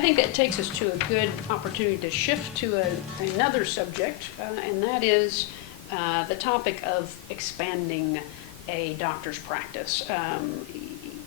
I think that takes us to a good opportunity to shift to another subject, and that is the topic of expanding a doctor's practice, and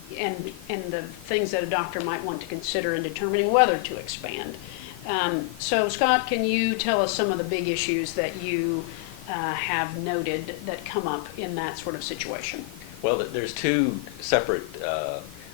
the things that a doctor might want to consider in determining whether to expand. So Scott, can you tell us some of the big issues that you have noted that come up in that sort of situation? Well, there's two separate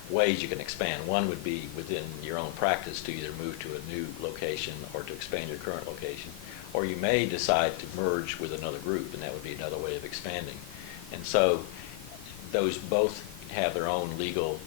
ways you can expand. One would be within your own practice to either move to a new location or to expand your current location. Or you may decide to merge with another group, and that would be another way of expanding. And so those both have their own legal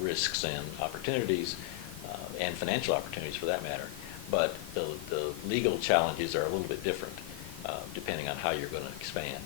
risks and opportunities, and financial opportunities for that matter. But the legal challenges are a little bit different depending on how you're going to expand.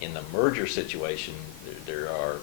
In the merger situation, there are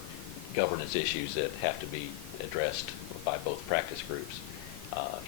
governance issues that have to be addressed by both practice groups.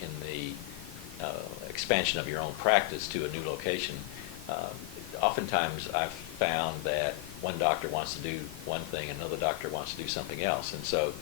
In the expansion of your own practice to a new location, oftentimes I've found that one doctor wants to do one thing, another doctor wants to do something else. And so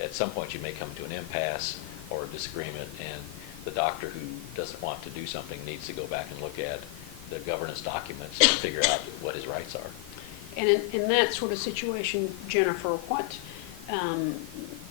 at some point you may come to an impasse or a disagreement, and the doctor who doesn't want to do something needs to go back and look at the governance documents to figure out what his rights are. And in that sort of situation, Jennifer,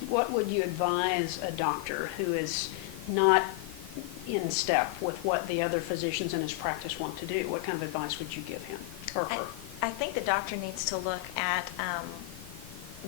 what would you advise a doctor who is not in step with what the other physicians in his practice want to do? What kind of advice would you give him or her? I think the doctor needs to look at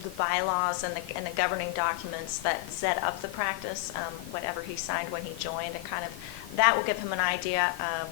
the bylaws and the governing documents that set up the practice, whatever he signed when he joined, and kind of that will give him an idea of,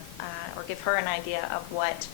or give her an idea of what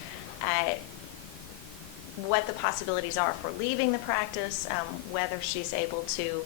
the possibilities are for leaving the practice, whether she's able to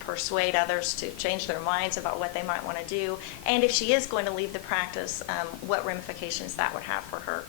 persuade others to change their minds about what they might want to do, and if she is going to leave the practice, what ramifications that would have for her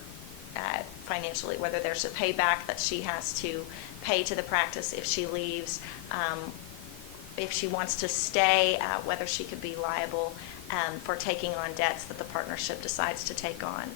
financially, whether there's a payback that she has to pay to the practice if she leaves, if she wants to stay, whether she could be liable for taking on debts that the partnership decides to take on.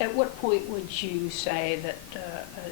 At what point would you say that a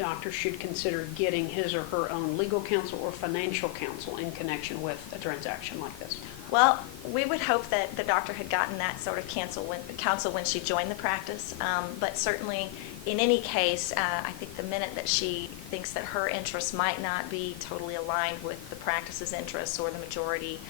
doctor should consider getting his or her own legal counsel or financial counsel in connection with a transaction like this? Well, we would hope that the doctor had gotten that sort of counsel when she joined the practice, but certainly in any case, I think the minute that she thinks that her interests might not be totally aligned with the practice's interests or the majority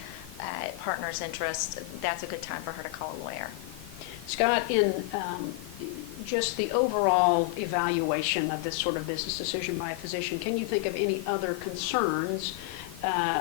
partner's interests, that's a good time for her to call a lawyer. Scott, in just the overall evaluation of this sort of business decision by a physician, can you think of any other concerns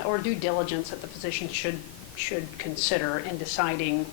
or due diligence that the physician should consider in deciding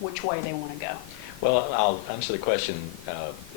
which way they want to go? Well, I'll answer the question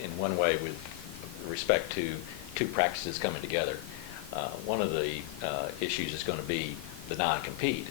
in one way with respect to two practices coming together. One of the issues is going to be the non-compete.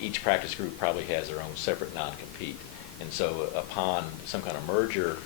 Each practice group probably has their own separate non-compete. And so upon some kind of merger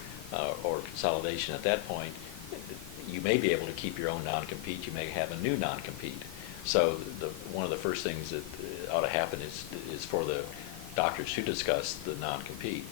or consolidation at that point, you may be able to keep your own non-compete. You may have a new non-compete. So one of the first things that ought to happen is for the doctors to discuss the non-compete.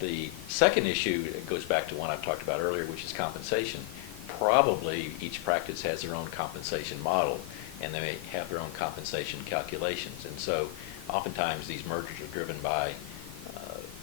The second issue goes back to one I talked about earlier, which is compensation. Probably each practice has their own compensation model, and they may have their own compensation calculations. And so oftentimes these mergers are driven by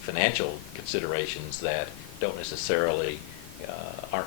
financial considerations that aren't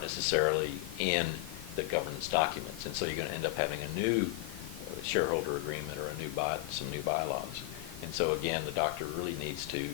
necessarily in the governance documents. And so you're going to end up having a new shareholder agreement or some new bylaws. And so again, the doctor really needs to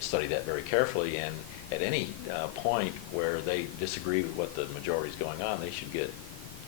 study that very carefully, and at any point where they disagree with what the majority is going on, they should get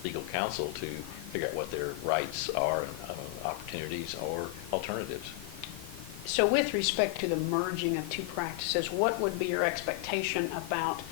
legal counsel to figure out what their rights are, opportunities, or alternatives. So with respect to the merging of two practices, what would be your expectation about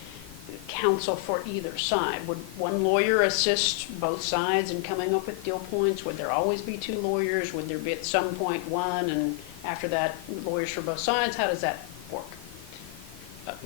counsel for either side? Would one lawyer assist both sides in coming up with deal points? Would there always be two lawyers? Would there be at some point one, and after that lawyers for both sides? How does that work?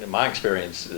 In my experience,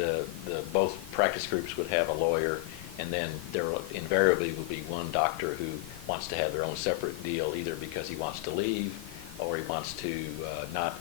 both practice groups would have a lawyer, and then there invariably will be one doctor who wants to have their own separate deal, either because he wants to leave or he wants to not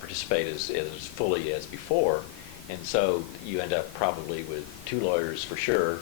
participate as fully as before. And so you end up probably with two lawyers for sure,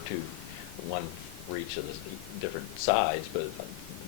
one for each of the different sides, but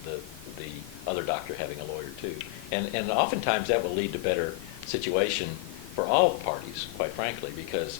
the the other doctor having a lawyer too. And oftentimes that will lead to better situation for all parties, quite frankly, because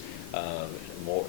more,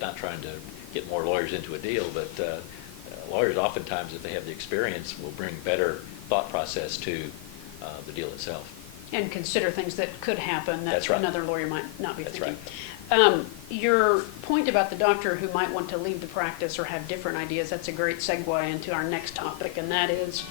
not trying to get more lawyers into a deal, but lawyers oftentimes, if they have the experience, will bring better thought process to the deal itself. And consider things that could happen that That's right. another lawyer might not be That's thinking. right. Your point about the doctor who might want to leave the practice or have different ideas, that's a great segue into our next topic, and that is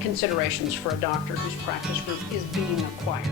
considerations for a doctor whose practice group is being acquired.